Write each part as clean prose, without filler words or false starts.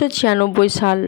1996 সাল,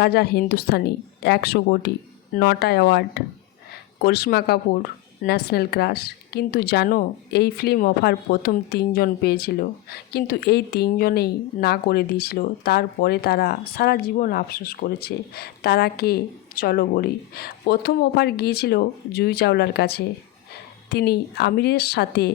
রাজা হিন্দুস্তানি, 100 কোটি, 9টা অ্যাওয়ার্ড, করিশ্মা কাপুর, ন্যাশনাল ক্রাশ। কিন্তু জানো, এই ফিল্ম অফার প্রথম 3জন পেয়েছিল, কিন্তু এই 3জনেই না করে দিয়েছিল। তারপরে তারা সারা জীবন আফসোস করেছে। তারা কে, চলো বলি। প্রথম অফার গিয়েছিল জুহি চাওলার কাছে। তিনি আমিরের সাথে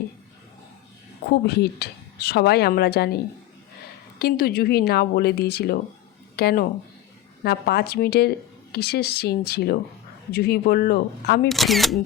খুব হিট, সবাই আমরা জানি। কিন্তু জুহি না বলে দিয়েছিল। কেন না, 5 মিনিটের কিসের সিন ছিল। জুহি বলল, আমি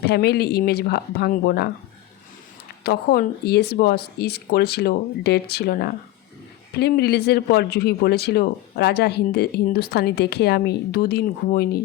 ফ্যামিলি ইমেজ ভাঙব না। তখন ইয়েস বস ইস করেছিল, ডেট ছিল না। ফিল্ম রিলিজের পর জুহি বলেছিল, রাজা হিন্দুস্তানি দেখে আমি 2 দিন ঘুমোইনি।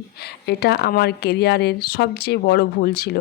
এটা আমার কেরিয়ারের সবচেয়ে বড় ভুল ছিল,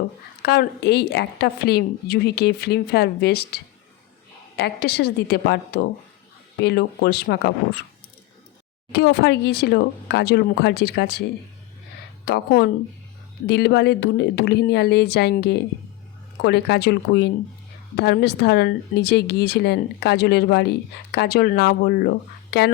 কারণ এই একটা ফিল্ম জুহিকে ফিল্মফেয়ার বেস্ট অ্যাক্ট্রেস দিতে পারত। পেল করিশ্মা কাপুর। দ্বিতীয় অফার গিয়েছিল কাজল মুখার্জির কাছে। তখন দিলওয়ালে দুলহানিয়া লে যায়েঙ্গে করে কাজল কুইন, ধর্মেশ ধরন নিজে গিয়েছিলেন কাজলের বাড়ি। কাজল না বলল। কেন?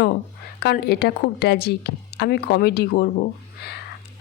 কারণ এটা খুব ট্র্যাজিক, আমি কমেডি করব।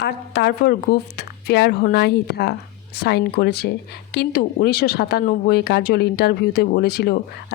আর তারপর গুপ্ত প্যার হোনা হি থা সাইন করেছে। কিন্তু 1997 কাজল ইন্টারভিউতে বলেছিল,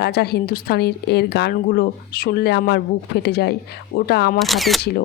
রাজা হিন্দুস্তানির এর গানগুলো শুনলে আমার বুক ফেটে যায়। ওটা আমার হাতে ছিল।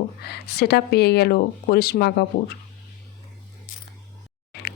সেটা পেয়ে গেল করিশ্মা কাপুর।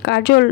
কাজল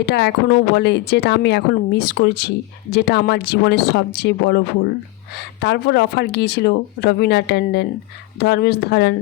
এটা এখনও বলে, যেটা আমি এখন মিস করেছি, যেটা আমার জীবনের সবচেয়ে বড় ভুল। তারপর অফার গিয়েছিল রবিনা ট্যান্ডন, ধর্মেশ ধরন।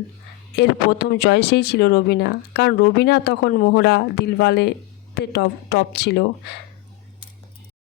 এর প্রথম চয়েসেই ছিল রবিনা, কারণ রবিনা তখন মোহরা দিলওয়ালেতে টপ ছিল।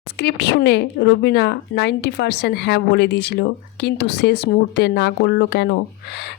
স্ক্রিপ্ট শুনে রবিনা 90% হ্যাঁ বলে দিয়েছিল, কিন্তু শেষ মুহূর্তে না করলো কেন?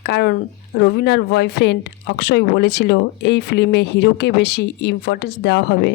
কারণ রবিনার বয়ফ্রেন্ড অক্ষয় বলেছিল, এই ফিল্মে হিরোকে বেশি ইম্পর্টেন্স দেওয়া হবে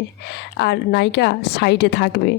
আর নায়িকা সাইডে থাকবে।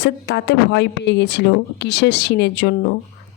সে তাতে ভয় পেয়ে গেছিল কিসের সিনের জন্য।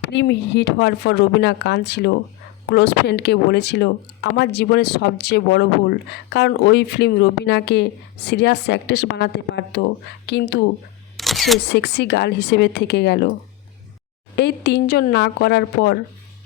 ফিল্ম হিট হওয়ার পর রবিনা কাঁদছিল, ক্লোজ ফ্রেন্ডকে বলেছিল, আমার জীবনের সবচেয়ে বড় ভুল, কারণ ওই ফিল্ম রবিনাকে সিরিয়াস অ্যাক্ট্রেস বানাতে পারত, কিন্তু সে সেক্সি গার্ল হিসেবে থেকে গেল। এই 3জন না করার পর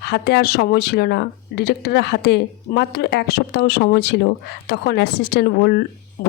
হাতে আর সময় ছিল না। ডিরেক্টরের হাতে মাত্র 1 সপ্তাহ সময় ছিল। তখন অ্যাসিস্ট্যান্ট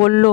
বলল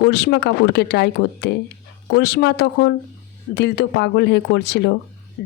করিশ্মা কাপুরকে ট্রাই করতে। করিশ্মা তখন দিল তো পাগল হয়ে করছিল,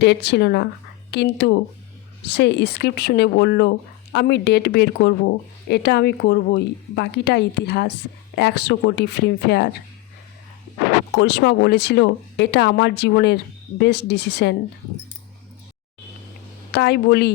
ডেট ছিল না, কিন্তু সে স্ক্রিপ্ট শুনে বলল, আমি ডেট বের করব, এটা আমি করবই, বাকিটা ইতিহাস। 100 কোটি ফিল্মফেয়ার। করিশ্মা বলেছিল, এটা আমার জীবনের বেস্ট ডিসিশন। তাই বলি,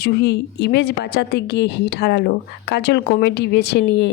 জুহি ইমেজ বাঁচাতে গিয়ে হিট হারালো, কাজল কমেডি বেছে নিয়ে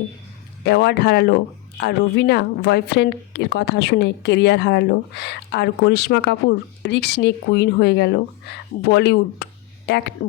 অ্যাওয়ার্ড হারালো, আর রবিনা বয়ফ্রেন্ডের কথা শুনে কেরিয়ার হারালো, আর করিশ্মা কাপুর রিস্ক নিয়ে কুইন হয়ে গেল।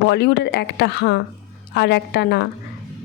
বলিউডের একটা হাঁ আর একটা না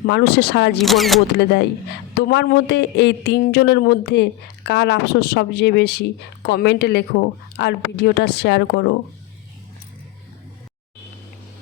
মানুষের সারা জীবন বদলে দেয়। তোমার মতে এই 3জনের মধ্যে কার আফসোস সবচেয়ে বেশি? কমেন্টে লেখো আর ভিডিওটা শেয়ার করো।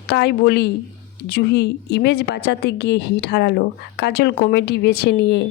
তাই বলি, জুহি ইমেজ বাঁচাতে গিয়ে হিট হারালো, কাজল কমেডি বেছে নিয়ে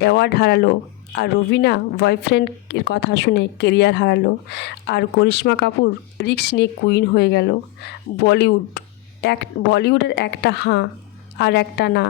অ্যাওয়ার্ড হারালো, আর রবিনা বয়ফ্রেন্ডের কথা শুনে কেরিয়ার হারালো, আর করিশ্মা কাপুর রিস্ক নিয়ে কুইন হয়ে গেল। বলিউডের একটা হাঁ আর একটা না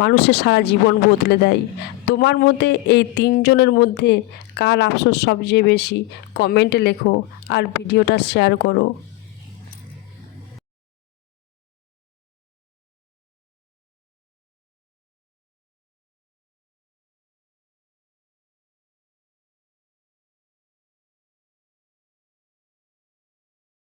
মানুষের সারা জীবন বদলে দেয়। তোমার মতে এই 3জনের মধ্যে কার আফসোস সবচেয়ে বেশি? কমেন্টে লেখো আর ভিডিওটা শেয়ার করো।